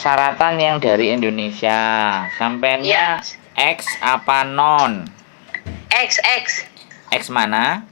persyaratan yang dari Indonesia. Sampainya X apa non? X. X mana?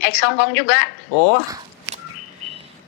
X Hongkong juga. Oh,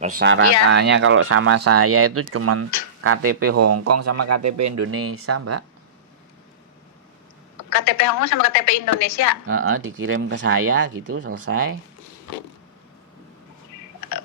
persyaratannya kalau sama saya itu cuman KTP Hongkong sama KTP Indonesia, Mbak. KTP Hongkong sama KTP Indonesia. Dikirim ke saya gitu, selesai.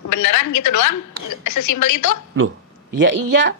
Beneran gitu doang? Sesimpel itu? Loh, iya.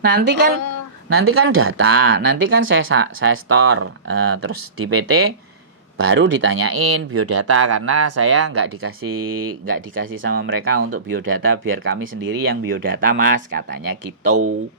Nanti kan data, nanti kan saya store, terus di PT baru ditanyain biodata karena saya nggak dikasih sama mereka untuk biodata, biar kami sendiri yang biodata Mas, katanya gitu.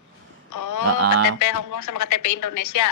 KTP Hongkong sama KTP Indonesia.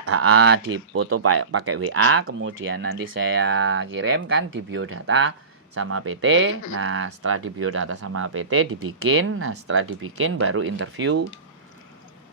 Dipoto pakai WA, kemudian nanti saya kirim kan di biodata sama PT. Nah, setelah di biodata sama PT dibikin, setelah dibikin baru interview.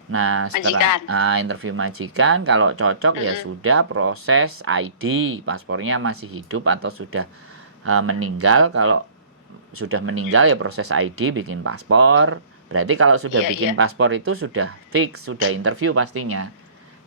Nah, setelah interview majikan, kalau cocok ya sudah proses ID, paspornya masih hidup atau sudah meninggal. Kalau sudah meninggal ya proses ID, bikin paspor. Berarti kalau sudah bikin paspor itu sudah fix, sudah interview pastinya.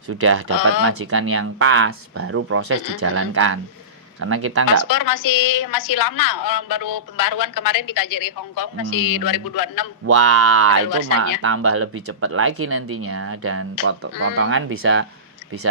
Sudah dapat majikan yang pas, baru proses dijalankan. Karena kita nggak. Paspor masih lama, baru pembaruan kemarin di KJRI Hongkong masih 2026. Wah, itu tambah lebih cepat lagi nantinya, dan potongan bisa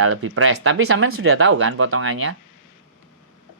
lebih fresh. Tapi sampean sudah tahu kan potongannya?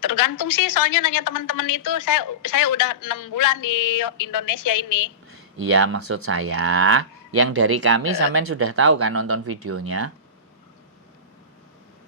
Tergantung sih, soalnya nanya teman-teman itu, saya udah 6 bulan di Indonesia ini. Iya, maksud saya yang dari kami sampean sudah tahu kan nonton videonya?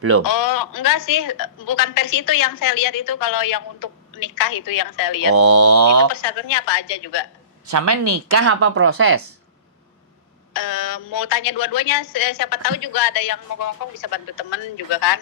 Belum? Oh, enggak sih, bukan versi itu yang saya lihat itu, kalau yang untuk nikah itu yang saya lihat. Itu persyaratannya apa aja juga? Sampean nikah apa proses? Mau tanya dua-duanya, siapa tahu juga ada yang mau ke Hongkong bisa bantu temen juga kan?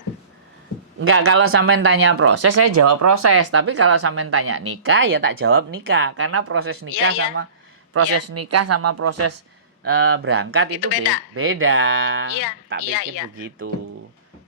Enggak, kalau sampean tanya proses, saya jawab proses. Tapi kalau sampean tanya nikah, ya tak jawab nikah. Karena proses nikah nikah sama proses berangkat itu beda. Tak pikir begitu.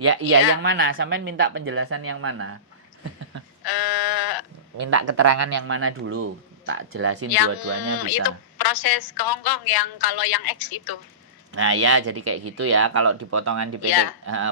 Yang mana? Sampean minta penjelasan yang mana? Minta keterangan yang mana dulu? Tak jelasin dua-duanya bisa. Itu proses ke Hongkong yang kalau yang X itu. Nah ya, jadi kayak gitu ya. Kalau di potongan di PT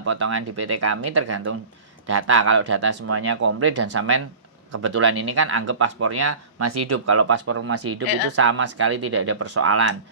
potongan di PT kami tergantung data. Kalau data semuanya komplit dan sampean kebetulan ini kan anggap paspornya masih hidup. Kalau paspor masih hidup itu sama sekali tidak ada persoalan.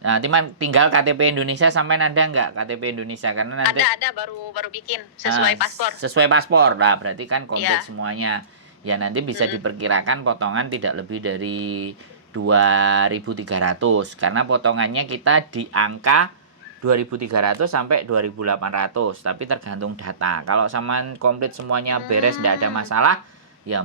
Nah, tinggal KTP Indonesia sampean ada nggak KTP Indonesia? Karena nanti ada baru bikin sesuai paspor. Sesuai paspor. Nah, berarti kan komplit semuanya. Ya nanti bisa diperkirakan potongan tidak lebih dari 2.300 karena potongannya kita di angka 2.300 sampai 2.800, tapi tergantung data. Kalau sampean komplit semuanya beres tidak ada masalah, ya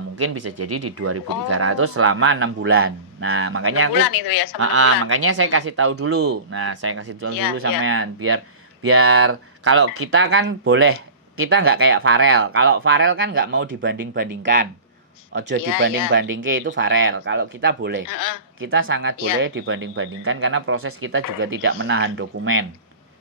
mungkin bisa jadi di 2.300 selama 6 bulan. Nah, makanya 6 bulan itu ya, sama 6 bulan. Makanya saya kasih tahu dulu. Nah, saya kasih tahu dulu sampean biar kalau kita kan boleh, kita nggak kayak Farel. Kalau Farel kan nggak mau dibanding-bandingkan. Ojo dibanding-bandingke itu Farel. Kalau kita boleh. Kita sangat boleh dibanding-bandingkan karena proses kita juga tidak menahan dokumen.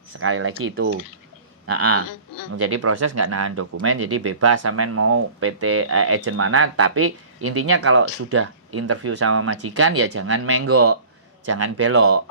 Sekali lagi itu. Jadi proses nggak nahan dokumen, jadi bebas sampean mau PT agent mana, tapi intinya kalau sudah interview sama majikan ya jangan menggok, jangan belok.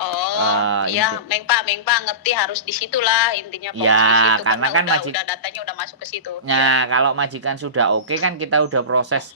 Mengpa ngerti harus di situ lah intinya. Ya, karena kan udah datanya udah masuk ke situ. Nah, kalau majikan sudah oke kan kita udah proses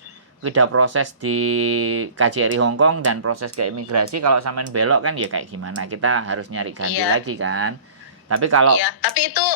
di KJRI Hongkong dan proses ke imigrasi. Kalau sampean belok kan ya kayak gimana, kita harus nyari ganti lagi kan. Tapi kalau tapi itu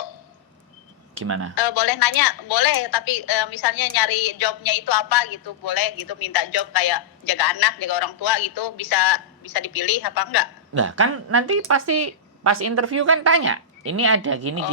gimana? Boleh nanya, boleh, tapi misalnya nyari jobnya itu apa gitu, boleh gitu, minta job kayak jaga anak, jaga orang tua gitu, bisa dipilih apa enggak? Nah, kan nanti pasti pas interview kan tanya, ini ada gini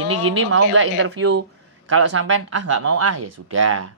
mau nggak interview? Kalau sampean nggak mau ya sudah.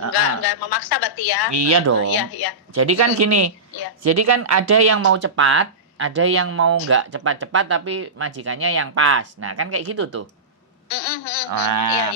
Enggak memaksa berarti ya? Iya dong. Iya. Jadi kan gini, jadi kan ada yang mau cepat, ada yang mau nggak cepat-cepat tapi majikannya yang pas. Nah, kan kayak gitu tuh.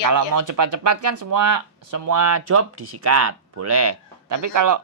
Kalau mau cepat-cepat kan semua job disikat, boleh. Tapi kalau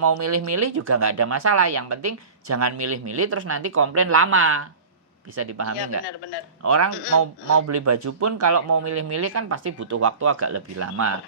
mau milih-milih juga nggak ada masalah. Yang penting jangan milih-milih terus nanti komplain lama. Bisa dipahami nggak? Benar. Orang mau beli baju pun kalau mau milih-milih kan pasti butuh waktu agak lebih lama.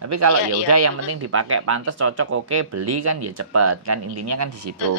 Tapi kalau yang penting dipakai pantas, cocok, oke, beli kan ya cepet kan, intinya kan di situ.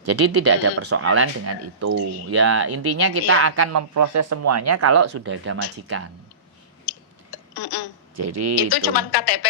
Jadi tidak ada Mm-mm. persoalan dengan itu. Ya intinya kita Iya. akan memproses semuanya kalau sudah ada majikan. Mm-mm. Jadi Itu itu. cuman KTP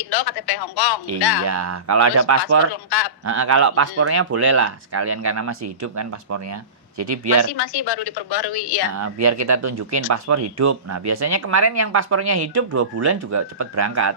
Indo, KTP Hong Kong, udah. Iya, kalau ada Terus paspor paspor, lengkap. kalau Mm-mm. paspornya boleh lah sekalian karena masih hidup kan paspornya. Jadi biar Masih baru diperbarui ya. biar kita tunjukin paspor hidup. Nah biasanya kemarin yang paspornya hidup 2 bulan juga cepat berangkat.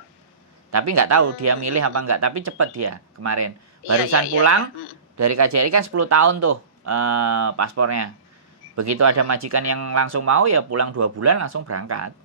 Tapi nggak tahu dia milih apa nggak. Tapi cepet dia kemarin. Iya, iya, Barusan iya, iya. pulang dari KJRI kan 10 tahun tuh paspornya. Begitu ada majikan yang langsung mau ya pulang 2 bulan langsung berangkat.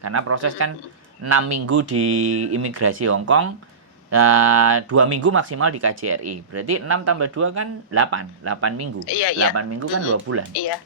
Karena proses kan 6 minggu di imigrasi Hong Kong, 2 minggu maksimal di KJRI. Berarti 6 tambah 2 kan 8 minggu. Iya, iya. 8 minggu kan 2 bulan. Iya.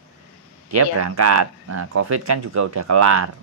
Dia Iya. berangkat. Nah, COVID kan juga udah kelar,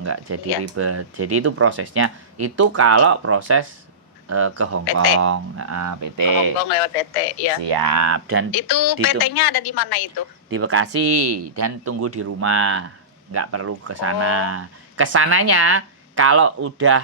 nggak jadi Iya. ribet. Jadi itu prosesnya. Itu kalau proses ke Hong PT. Kong, PT. Ke Hong Kong lewat PT, ya. Siap. Dan Itu PT-nya ada di mana itu? di Bekasi dan tunggu di rumah, nggak perlu ke sana. Kesananya kalau udah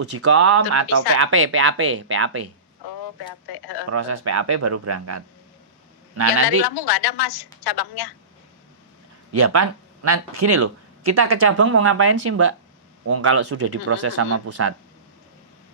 uji kom Terus atau bisa. PAP, Oh, PAP. proses PAP baru berangkat. Nah Yang nanti dari Lampung nggak ada, Mas, cabangnya. ya pan, gini loh, kita ke cabang mau ngapain sih Mbak? Wong kalau sudah diproses sama pusat,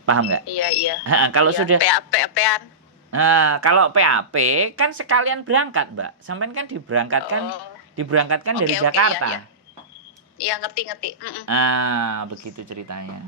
paham nggak? Iya, iya. Kalau Iya, sudah, PAP-an. kalau PAP kan sekalian berangkat Mbak, sampean kan diberangkatkan Oke, dari oke, Jakarta. iya, iya. Iya, ngerti. Begitu ceritanya.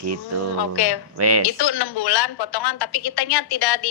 Gitu. Oke. Wes. Itu 6 bulan potongan, tapi kitanya tidak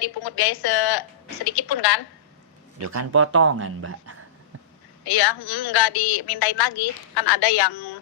dipungut biaya sedikit pun kan? Loh kan potongan, Mbak. Iya, nggak dimintain lagi. Kan ada yang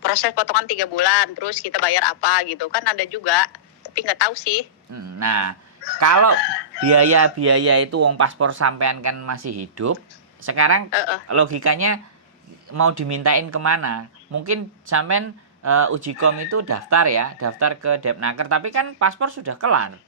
proses potongan 3 bulan, terus kita bayar apa gitu. Kan ada juga, tapi nggak tahu sih. Nah, kalau biaya-biaya itu wong paspor sampean kan masih hidup, sekarang logikanya mau dimintain kemana? Mungkin sampean uji kom itu daftar ke Depnaker, tapi kan paspor sudah kelar.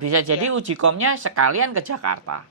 Bisa jadi iya. uji komnya sekalian ke Jakarta.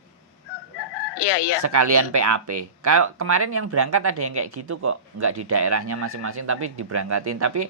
Iya. Sekalian PAP. Kalau kemarin yang berangkat ada yang kayak gitu kok, nggak di daerahnya masing-masing tapi diberangkatin. Tapi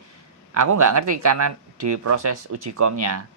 aku nggak ngerti karena di proses uji komnya.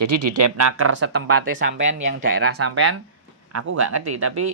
Jadi di Depnaker setempatnya sampean yang daerah sampean, aku nggak ngerti. Tapi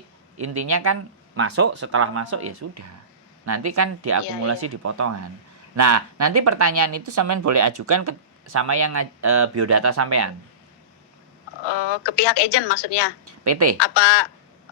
intinya kan masuk, setelah masuk ya sudah. Nanti kan diakumulasi di potongan. Nah, nanti pertanyaan itu sampean boleh ajukan sama yang biodata sampean. Ke pihak agent maksudnya? PT. Apa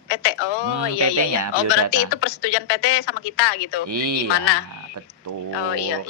PT? Oh, iya. PT-nya, Oh, berarti biodata. itu persetujuan PT sama kita gitu? Iya, Gimana? betul. Oh, iya.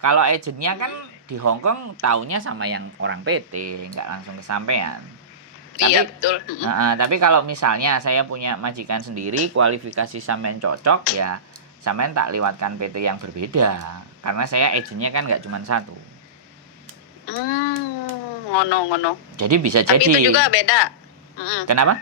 Kalau agentnya kan di Hong Kong taunya sama yang orang PT, nggak langsung ke sampean. Iya, betul. Tapi kalau misalnya saya punya majikan sendiri, kualifikasi sampean cocok, ya sampean tak lewatkan PT yang berbeda. Karena saya agentnya kan nggak cuma satu. Ngono. Jadi bisa Tapi jadi. itu juga beda. Kenapa?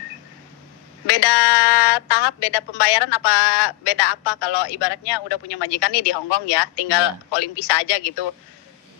Beda tahap, beda pembayaran beda apa kalau ibaratnya udah punya majikan nih di Hong Kong ya, tinggal calling visa aja gitu.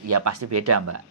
Ya pasti beda, Mbak.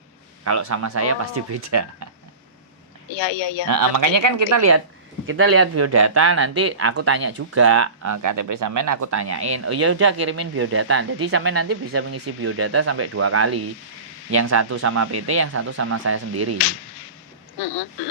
Kalau sama saya pasti beda. Iya. Makanya kan kita lihat biodata, nanti aku tanya juga KTP sampean, aku tanyain. Oh ya udah, kirimin biodata. Jadi sampean nanti bisa mengisi biodata sampai 2 kali. Yang satu sama PT, yang satu sama saya sendiri.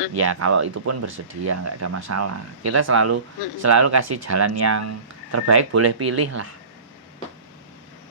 Ya kalau itu pun bersedia, nggak ada masalah. Kita selalu kasih jalan yang terbaik, boleh pilih lah.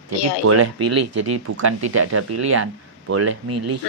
Jadi boleh pilih, jadi bukan tidak ada pilihan, boleh milih,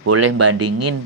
boleh bandingin.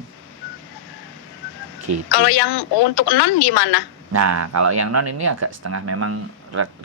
Gitu. Kalau yang untuk non gimana? Nah, kalau yang non ini agak setengah memang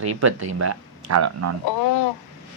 ribet sih Mbak. Kalau non.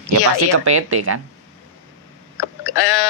Ya pasti ke PT kan.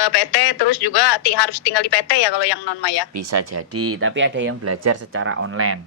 PT terus juga harus tinggal di PT ya kalau yang non Maya? Bisa jadi, tapi ada yang belajar secara online.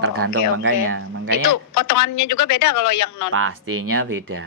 Tergantung makanya. Itu potongannya juga beda kalau yang non? Pastinya beda.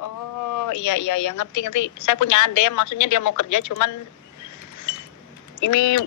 Oh iya ngerti. Saya punya adem, maksudnya dia mau kerja cuman ini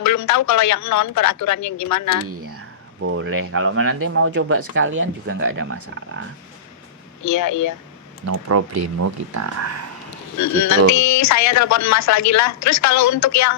belum tahu kalau yang non peraturannya gimana. Iya, boleh. Kalau nanti mau coba sekalian juga nggak ada masalah. Iya. No problemo kita. Gitu. Nanti saya telepon Mas lagi lah. Terus kalau untuk yang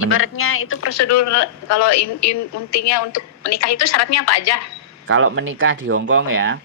ibaratnya itu prosedur, kalau intinya untuk menikah itu syaratnya apa aja? Kalau menikah di Hong Kong ya.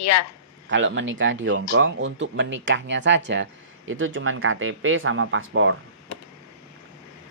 Iya. Kalau menikah di Hong Kong, untuk menikahnya saja itu cuman KTP sama paspor.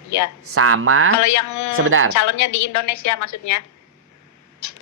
Iya. Sama, Kalau yang sebentar. calonnya di Indonesia maksudnya.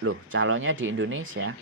Loh, calonnya di Indonesia?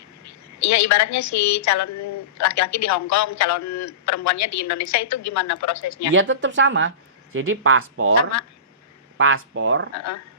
Iya, ibaratnya si calon laki-laki di Hong Kong, calon perempuannya di Indonesia itu gimana prosesnya? Iya tetap sama. Jadi paspor, Sama. paspor,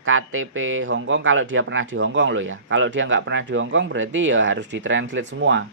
KTP Hong Kong kalau dia pernah di Hong Kong loh ya. Kalau dia nggak pernah di Hong Kong berarti ya harus ditranslate semua.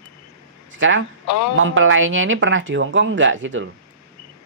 Sekarang Oh, mempelainya ini pernah di Hong Kong nggak gitu loh.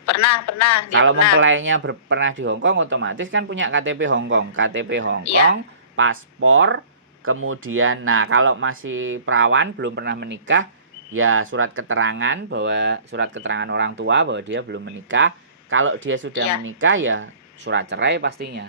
pernah. Dia Kalau pernah. mempelainya pernah di Hong Kong otomatis kan punya KTP Hong Kong. KTP Hong Iya. Kong, paspor, kemudian nah kalau masih perawan belum pernah menikah ya surat keterangan bahwa surat keterangan orang tua bahwa dia belum menikah. Kalau dia sudah Iya. menikah ya surat cerai pastinya.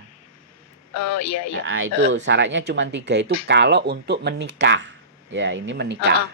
Oh, iya. Nah, itu syaratnya cuma 3 itu kalau untuk menikah. Ya, ini menikah.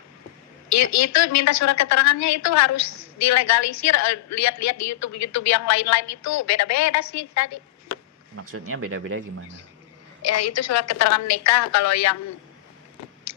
Itu minta surat keterangannya itu harus dilegalisir. Lihat-lihat di YouTube yang lain-lain itu beda-beda sih tadi. Maksudnya beda-beda gimana? Ya itu surat keterangan nikah. Kalau yang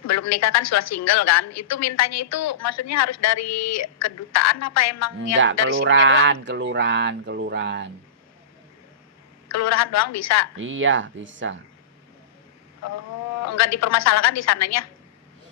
belum nikah kan surat single kan. Itu mintanya itu maksudnya harus dari kedutaan apa emang yang Enggak, dari sininya doang? kelurahan. Kelurahan doang bisa. Iya, bisa. Oh, enggak dipermasalahkan di sananya.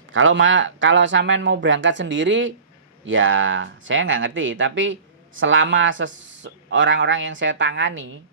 Kalau sampean mau berangkat sendiri, ya saya nggak ngerti. Tapi selama orang-orang yang saya tangani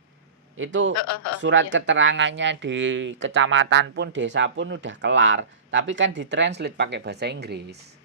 itu surat Iya. keterangannya di kecamatan pun desa pun udah kelar. Tapi kan ditranslate pakai bahasa Inggris.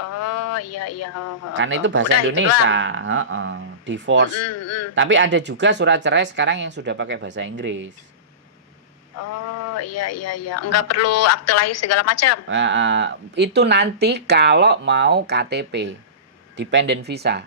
Oh, iya. Karena itu bahasa Udah, itu Indonesia. doang. Divorce. Tapi ada juga surat cerai sekarang yang sudah pakai bahasa Inggris. Oh, iya. Enggak perlu akte lahir segala macam. Itu nanti kalau mau KTP, dependent visa.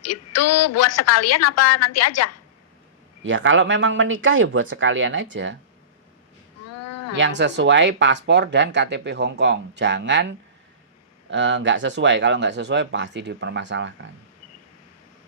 Itu buat sekalian apa nanti aja? Ya kalau memang menikah ya buat sekalian aja. Yang sesuai paspor dan KTP Hong Kong. Jangan nggak sesuai. Kalau nggak sesuai pasti dipermasalahkan.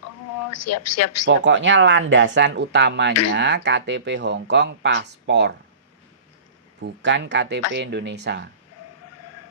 Oh, siap. Pokoknya landasan utamanya KTP Hong Kong paspor. Bukan KTP Indonesia.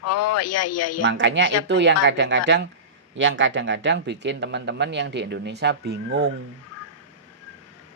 Oh, iya. Makanya Siap, itu yang paham, kadang-kadang bikin teman-teman yang di Indonesia bingung.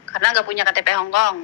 Karena nggak punya KTP Hong Kong.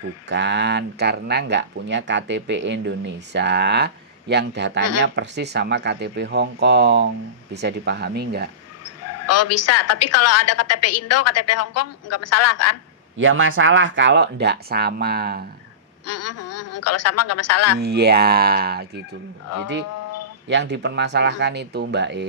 Bukan, karena nggak punya KTP Indonesia yang datanya persis sama KTP Hong Kong. Bisa dipahami nggak? Oh, bisa. Tapi kalau ada KTP Indo, KTP Hong Kong nggak masalah kan? Ya masalah kalau nggak sama. Kalau sama nggak masalah. Iya, gitu. Jadi Oh. yang dipermasalahkan itu Mbak E.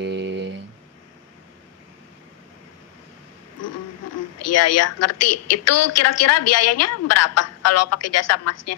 Iya, ngerti. Itu kira-kira biayanya berapa kalau pakai jasa emasnya?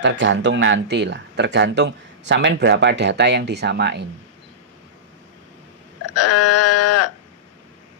Tergantung nanti lah. Tergantung sampean berapa data yang disamain.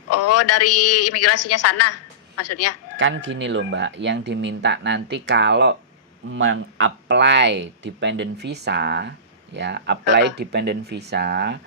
Oh, dari imigrasinya sana maksudnya? Kan gini loh Mbak, yang diminta nanti kalau meng-apply dependent visa, ya, apply dependent visa,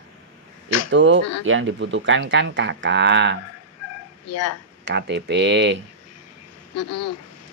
itu yang dibutuhkan kan KK, Iya. KTP,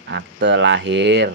akte lahir,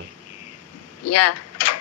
Iya.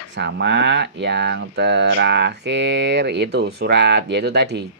sama yang terakhir itu surat, yaitu tadi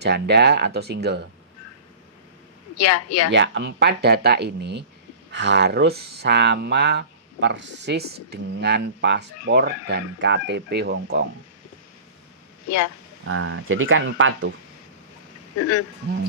janda atau single. Iya. Ya, 4 data ini harus sama persis dengan paspor dan KTP Hong Kong. Iya. Nah, jadi kan 4 tuh.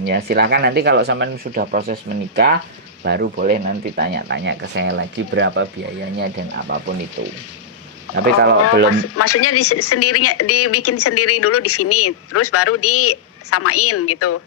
Ya silakan nanti kalau sampean sudah proses menikah baru boleh nanti tanya-tanya ke saya lagi berapa biayanya dan apapun itu. Tapi kalau belum maksudnya dibikin sendiri dulu di sini, terus baru disamain gitu.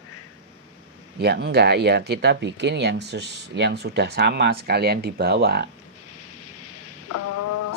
Ya enggak, ya kita bikin yang sudah sama sekalian dibawa.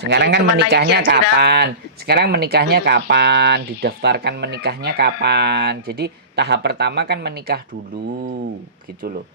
Sekarang kan menikahnya kapan? Sekarang menikahnya kapan? Didaftarkan menikahnya kapan? Jadi tahap pertama kan menikah dulu, gitu loh.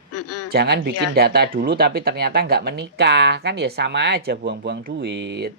Jangan bikin data dulu tapi ternyata nggak menikah, kan ya sama aja buang-buang duit.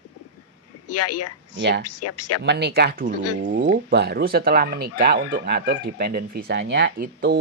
Iya. Siap. Menikah dulu, baru setelah menikah untuk ngatur dependent visanya itu.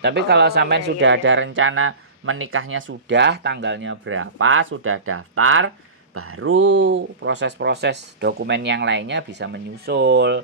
Tapi kalau sampean sudah ada rencana menikahnya sudah, tanggalnya berapa, sudah daftar, baru proses-proses dokumen yang lainnya bisa menyusul.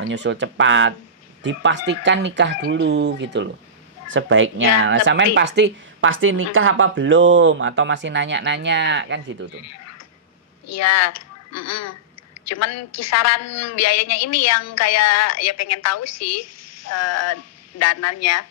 menyusul cepat. Dipastikan nikah dulu gitu loh. Ya, Sebaiknya. Nah, sampean pasti nikah apa belum atau masih nanya-nanya kan gitu tuh. Iya. Mm-mm. Cuman kisaran biayanya ini yang kayak ya pengen tahu sih dananya.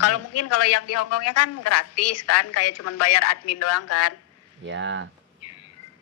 Kalau mungkin kalau yang di Hongkongnya kan gratis kan, kayak cuman bayar admin doang kan. Ya.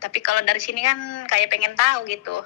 Tapi kalau dari sini kan kayak pengen tahu gitu.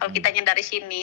Kalau kitanya dari sini.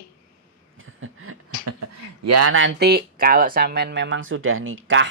Ya nanti kalau sampean memang sudah nikah,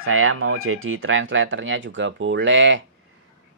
saya mau jadi translatornya juga boleh.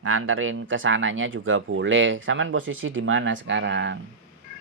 Nganterin ke sananya juga boleh. Sampean posisi di mana sekarang?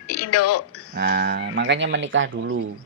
Di Indo. Nah, makanya menikah dulu.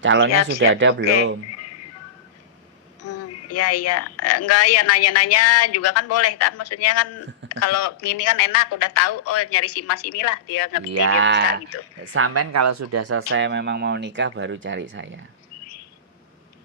Calonnya Siap, sudah siap, ada oke. belum? Iya. Enggak ya, nanya-nanya juga kan boleh kan. Maksudnya kan kalau gini kan enak, udah tahu oh nyari si Mas inilah, dia ngerti, dia bisa Iya. gitu. Sampean kalau sudah selesai memang mau nikah baru cari saya.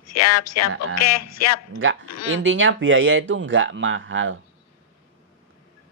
Siap, Nah, oke, siap. enggak, intinya biaya itu enggak mahal.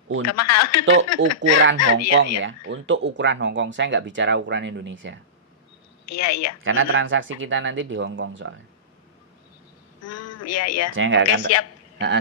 Gak mahal. Untuk ukuran Hongkong Iya. ya, untuk ukuran Hongkong, saya nggak bicara ukuran Indonesia. Iya. Karena transaksi kita nanti di Hongkong soalnya. Iya. Saya nggak Oke, akan, siap.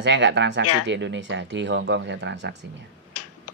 saya nggak transaksi Ya. di Indonesia, di Hongkong saya transaksinya.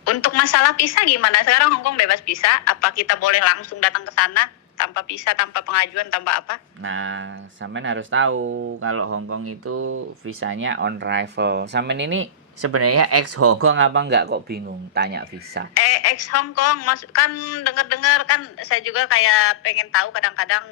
Untuk masalah visa gimana? Sekarang Hongkong bebas visa. Apa kita boleh langsung datang ke sana tanpa visa, tanpa pengajuan, tanpa apa? Nah, sampean harus tahu kalau Hongkong itu visanya on arrival. Sampean ini sebenarnya ex Hongkong apa nggak kok bingung tanya visa? Ex Hongkong, kan dengar-dengar kan saya juga kayak pengen tahu kadang-kadang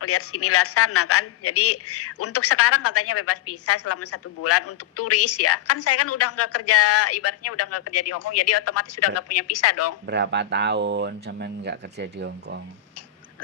lihat sini lihat sana kan. Jadi untuk sekarang katanya bebas visa selama 1 bulan untuk turis ya. Kan saya kan udah nggak kerja, ibaratnya udah nggak kerja di Hongkong, jadi otomatis sudah nggak punya visa dong. Berapa tahun sampean nggak kerja di Hongkong?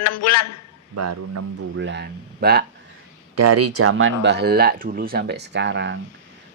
6 bulan. Baru 6 bulan, Mbak. Dari zaman Mbah Lak dulu sampai sekarang,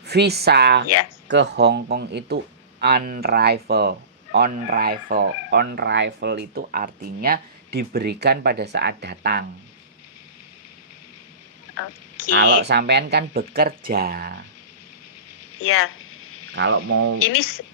visa ke Hongkong itu on arrival. On arrival itu artinya diberikan pada saat datang. Kalau sampean kan bekerja. Iya. Kalau mau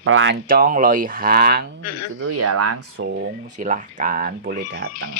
pelancong, loihang, itu tuh ya langsung silahkan boleh datang.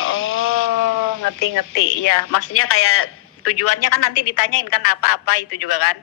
Oh, ngerti. Ya, maksudnya kayak tujuannya kan nanti ditanyain kan apa-apa itu juga kan.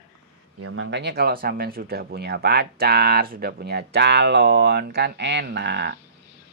Ya makanya kalau sampean sudah punya pacar, sudah punya calon, kan enak.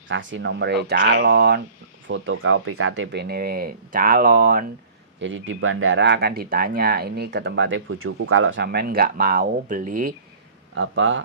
Kasih nomor calon, fotokopi KTP ini calon. Jadi di bandara akan ditanya, ini ke tempatnya bojoku, kalau sampean nggak mau beli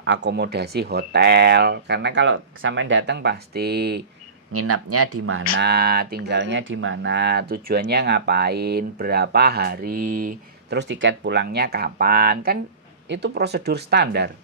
akomodasi hotel. Karena kalau sampean datang pasti nginapnya di mana, tinggalnya di mana, tujuannya ngapain, berapa hari, terus tiket pulangnya kapan, kan itu prosedur standar.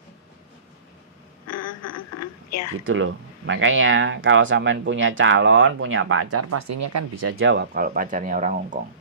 Gitu loh. Makanya kalau sampean punya calon, punya pacar, pastinya kan bisa jawab kalau pacarnya orang Hongkong.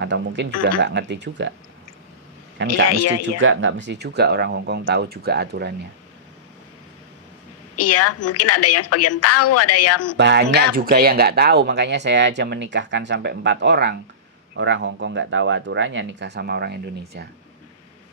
Atau mungkin juga nggak ngerti juga. Kan nggak mesti juga orang Hongkong tahu juga aturannya. Iya, mungkin ada yang sebagian tahu, ada yang banyak juga yang nggak tahu. Makanya saya aja menikahkan sampai 4 orang. Orang Hongkong nggak tahu aturannya nikah sama orang Indonesia.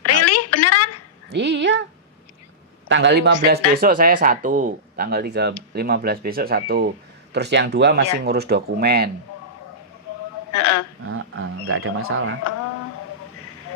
Really? Beneran? Iya. Tanggal 15 besok saya 1, tanggal 15 besok 1. Terus yang 2 masih ngurus dokumen. Nggak ada masalah.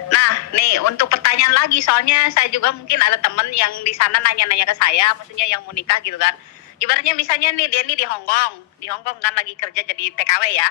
Nah, nih untuk pertanyaan lagi, soalnya saya juga mungkin ada temen yang di sana nanya-nanya ke saya, maksudnya yang mau nikah gitu kan. Ibaratnya misalnya nih dia nih di Hongkong kan lagi kerja jadi TKW ya.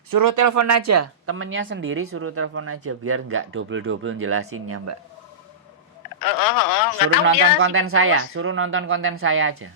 Suruh telepon aja, temennya sendiri suruh telepon aja biar nggak double jelasinnya, Mbak. Suruh nonton konten saya, suruh nonton konten saya aja.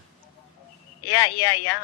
Iya.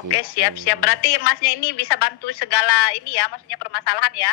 Oke, siap. Berarti masnya ini bisa bantu segala ini ya, maksudnya permasalahan ya?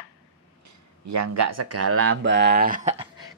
Ya nggak segala, Mbak.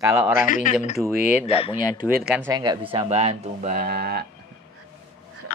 Kalau orang pinjem duit, nggak punya duit kan saya nggak bisa bantu, Mbak.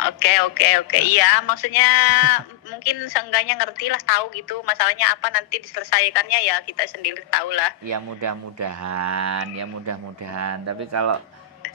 Oke. Iya, maksudnya mungkin seenggaknya ngerti lah, tahu gitu masalahnya apa, nanti diselesaikannya ya kita sendiri tahu lah. Ya mudah-mudahan. Tapi kalau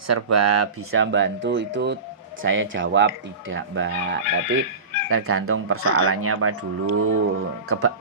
serba bisa bantu itu saya jawab tidak, Mbak. Tapi tergantung persoalannya apa dulu.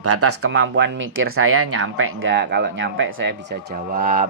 Batas kemampuan mikir saya nyampe nggak? Kalau nyampe saya bisa jawab.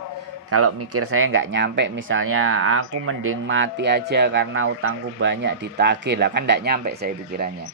Kalau mikir saya nggak nyampe, misalnya aku mending mati aja karena utangku banyak ditagih lah, kan nggak nyampe saya pikirannya.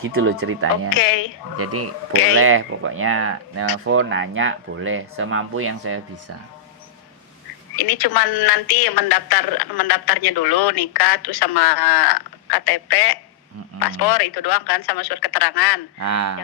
Gitu loh ceritanya. Oke, Jadi oke. boleh, pokoknya nelpon nanya boleh semampu yang saya bisa. Ini cuman nanti mendaftarnya dulu nikah tuh sama KTP, paspor itu doang kan sama surat keterangan. Nah,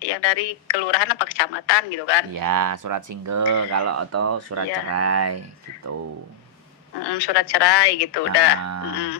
Yang dari kelurahan apa kecamatan gitu kan? iya surat single kalau atau surat Iya. cerai gitu. Surat cerai gitu udah.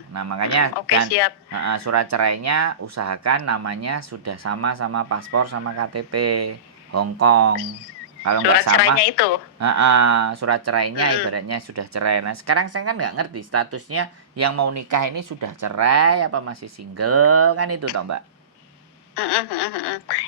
Nah makanya Oke, siap. surat cerainya usahakan namanya sudah sama paspor sama KTP Hong Kong. Kalau nggak Surat sama, cerainya itu. surat cerainya Mm-mm. ibaratnya sudah cerai. Nah sekarang saya kan nggak ngerti statusnya yang mau nikah ini sudah cerai apa masih single kan itu toh Mbak.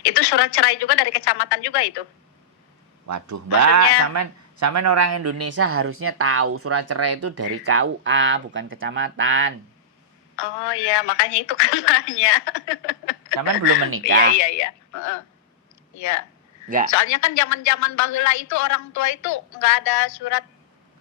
Itu surat cerai juga dari kecamatan juga itu. Waduh Mbak, Maksudnya, samen orang Indonesia harusnya tahu surat cerai itu dari KUA bukan kecamatan. oh ya makanya itu kan banyak. Samen belum Iya menikah? iya iya. Iya. Nggak. Soalnya kan zaman-zaman baheula itu orang tua itu nggak ada surat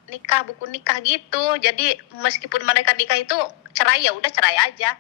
nikah, buku nikah gitu. Jadi meskipun mereka nikah itu cerai ya udah cerai aja.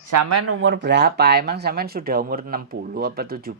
Samen umur berapa? Emang samen sudah umur 60 apa 70?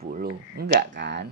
Enggak kan?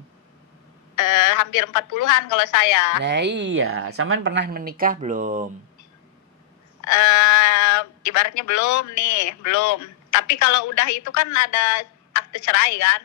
Hampir 40-an kalau saya. Nah iya, samen pernah menikah belum? Ibaratnya belum nih, belum. Tapi kalau udah itu kan ada akte cerai kan?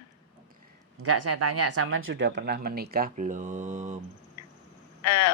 Enggak, saya tanya samen sudah pernah menikah belum?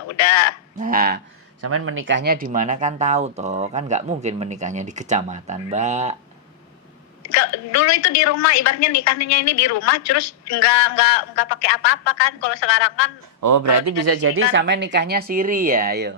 Udah. Nah, samen menikahnya di mana kan tahu toh, kan nggak mungkin menikahnya di kecamatan, Mbak. Dulu itu di rumah, ibaratnya nikahnya ini di rumah, terus nggak pakai apa-apa kan? Kalau sekarang kan, Oh, kalau berarti nikah bisa di sini jadi kan, samen nikahnya siri ya, ayo.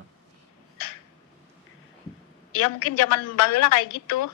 ya mungkin zaman baheula kayak gitu.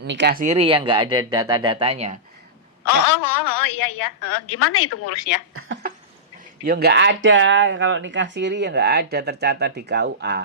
Nikah siri yang nggak ada data-datanya. Iya iya. Gimana itu ngurusnya? Ya nggak ada, kalau nikah siri ya nggak ada tercatat di KUA.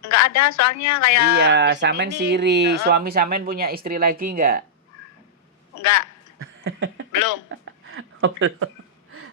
Nggak ada, soalnya kayak Iya, di sini samen nih. siri. Suami samen punya istri lagi nggak? Nggak, belum. Oh, belum.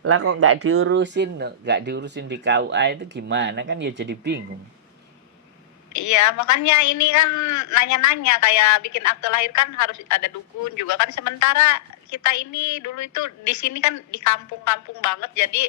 Lah kok nggak diurusin, no? Nggak diurusin di KUA itu gimana kan ya jadi bingung. Iya, makanya ini kan nanya-nanya kayak bikin akte lahir kan harus ada dukun juga kan. Sementara kita ini dulu itu di sini kan di kampung-kampung banget, jadi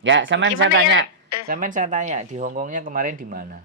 Ya, samen saya gimana ya? tanya. Samen saya tanya, di Hongkongnya kemarin di mana?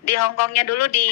Di Hongkongnya dulu di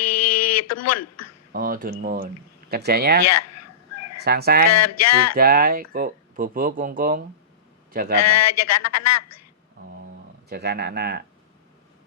Tunmun. Oh, Dunmun. Kerjanya Ya, sangsang, kerja budai, kok bobo, kungkung, jaga apa? jaga anak-anak. Oh, jaga anak-anak.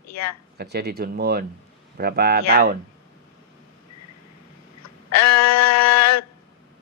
Iya. Kerja di Dunmun. Berapa Iya. tahun?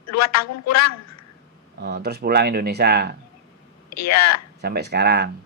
2 tahun kurang. Oh, terus pulang Indonesia Iya. sampai sekarang.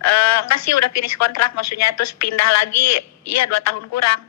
Enggak sih, udah finish kontrak maksudnya, terus pindah lagi. Iya, 2 tahun kurang.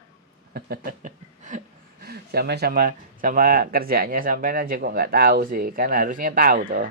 Sama kerjanya sampai aja kok nggak tahu sih, kan harusnya tahu toh.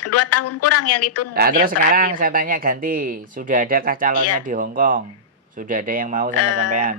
2 tahun kurang yang ditunggu Nah, terus yang sekarang terakhir. saya tanya ganti, sudah adakah calonnya Iya. di Hong Kong? Sudah ada yang mau sama sampean?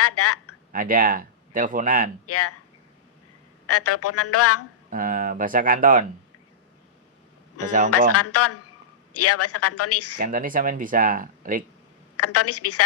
Ada. Ada, teleponan, Ya. Teleponan doang. bahasa Kanton, bahasa Hong Bahasa Kong. Kanton. Iya, bahasa Kantonis. Kantonis sampean bisa, Lik. Kantonis bisa.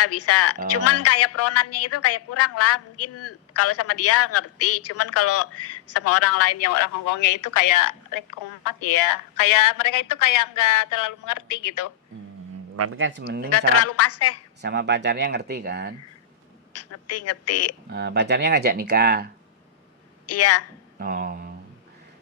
Oh. Cuman kayak peronannya itu kayak kurang lah. Mungkin kalau sama dia ngerti. Cuman kalau sama orang lain yang orang Hongkongnya itu kayak rekomat ya. Kayak mereka itu kayak nggak terlalu mengerti gitu. Tapi kan sementing Nggak terlalu paseh. sama pacarnya ngerti kan? Ngerti. Pacarnya ngajak nikah. Iya. Oh.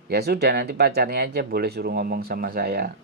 Ya sudah, nanti pacarnya aja boleh suruh ngomong sama saya.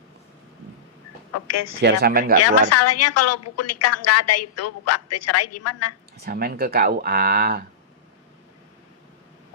Oke, Biar siap. sampean nggak Ya keluar. masalahnya kalau buku nikah nggak ada itu, buku akte cerai gimana? Sampean ke KUA.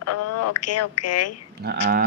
Oh, oke. Ke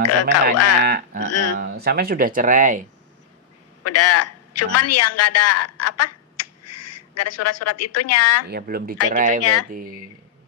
Sampean KUA. nanya. Sampean sudah cerai. Udah. Cuman ya nggak ada nggak ada surat-surat itunya. Ya belum Kayak dicerai gitunya. berarti.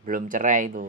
Belum cerai itu.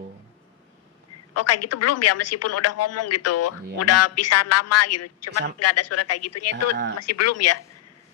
Oh, kayak gitu belum ya, meskipun udah ngomong gitu. Iya, Udah pisahan lama gitu. Cuman nggak ada surat kayak gitunya itu masih belum ya.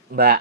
Mbak,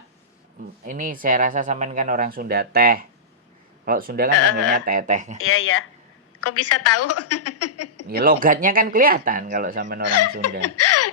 ini saya rasa sampean kan orang Sunda teh. Kalau Sunda kan manggilnya teteh. Iya. Kok bisa tahu? Ya logatnya kan kelihatan kalau sampean orang Sunda.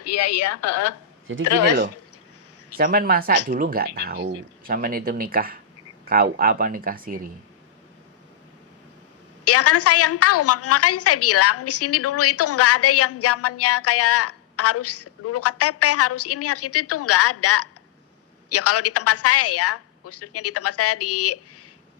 Iya, iya, heeh. Jadi gini Terus? loh, sampean masak dulu nggak tahu, sampean itu nikah kau apa nikah siri. Ya kan saya yang tahu, makanya saya bilang di sini dulu itu nggak ada yang zamannya kayak harus dulu KTP, harus ini, harus itu nggak ada. Ya kalau di tempat saya ya, khususnya di tempat saya di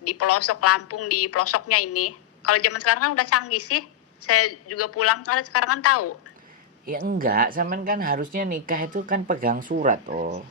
pelosok Lampung, di pelosoknya ini. Kalau zaman sekarang kan udah canggih sih. Saya juga pulang karena sekarang kan tahu. Ya enggak, sampean kan harusnya nikah itu kan pegang surat oh.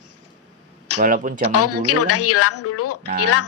Walaupun zaman Oh dulu mungkin udah kan, hilang dulu, nah, hilang.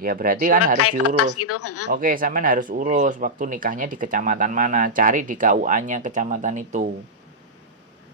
ya berarti kan Surat harus kayak kertas diurus. gitu. Mm-mm. Oke, sampean harus urus waktu nikahnya di kecamatan mana, cari di KUA-nya kecamatan itu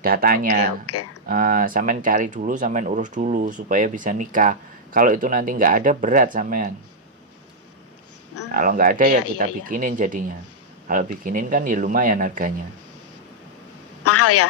datanya. Oke. Sampean cari dulu, sampean urus dulu supaya bisa nikah. Kalau itu nanti nggak ada berat sampean. Kalau nggak ada ya Iya, kita iya. bikinin jadinya. Kalau bikinin kan ya lumayan harganya. Mahal ya?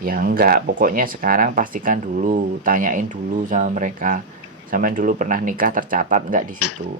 Ya enggak, pokoknya sekarang pastikan dulu, tanyain dulu sama mereka. Sampean dulu pernah nikah tercatat nggak di situ?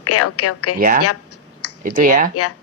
Oke. Ya? Siap. Itu ya? Ya.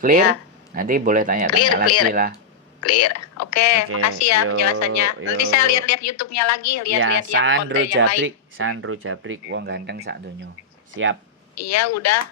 Clear? Ya. Nanti boleh tanya-tanya lagi Clear. lah. Clear. Oke, Oke, makasih ya yo, penjelasannya. Nanti yo. saya lihat-lihat YouTube-nya lagi, Ya, lihat-lihat yang Sandro konten yang lain. Jabrik, Sandro Jabrik, wong ganteng sak donya. Siap. Iya, udah.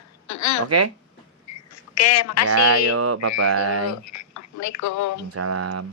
Oke? Oke, makasih. Ya, yuk, bye-bye. Assalamualaikum. Waalaikumsalam.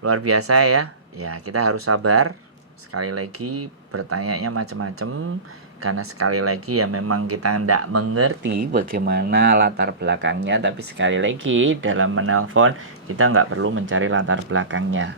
Luar biasa ya. Ya, kita harus sabar. Sekali lagi bertanyanya macam-macam karena sekali lagi ya memang kita tidak mengerti bagaimana latar belakangnya, tapi sekali lagi dalam menelpon kita nggak perlu mencari latar belakangnya,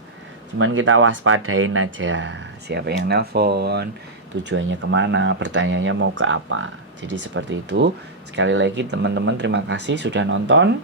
cuman kita waspadain aja siapa yang nelpon, tujuannya kemana, bertanyanya mau ke apa. Jadi seperti itu. Sekali lagi teman-teman terima kasih sudah nonton,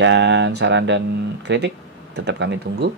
dan saran dan kritik tetap kami tunggu.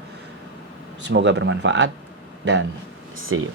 Semoga bermanfaat dan see you.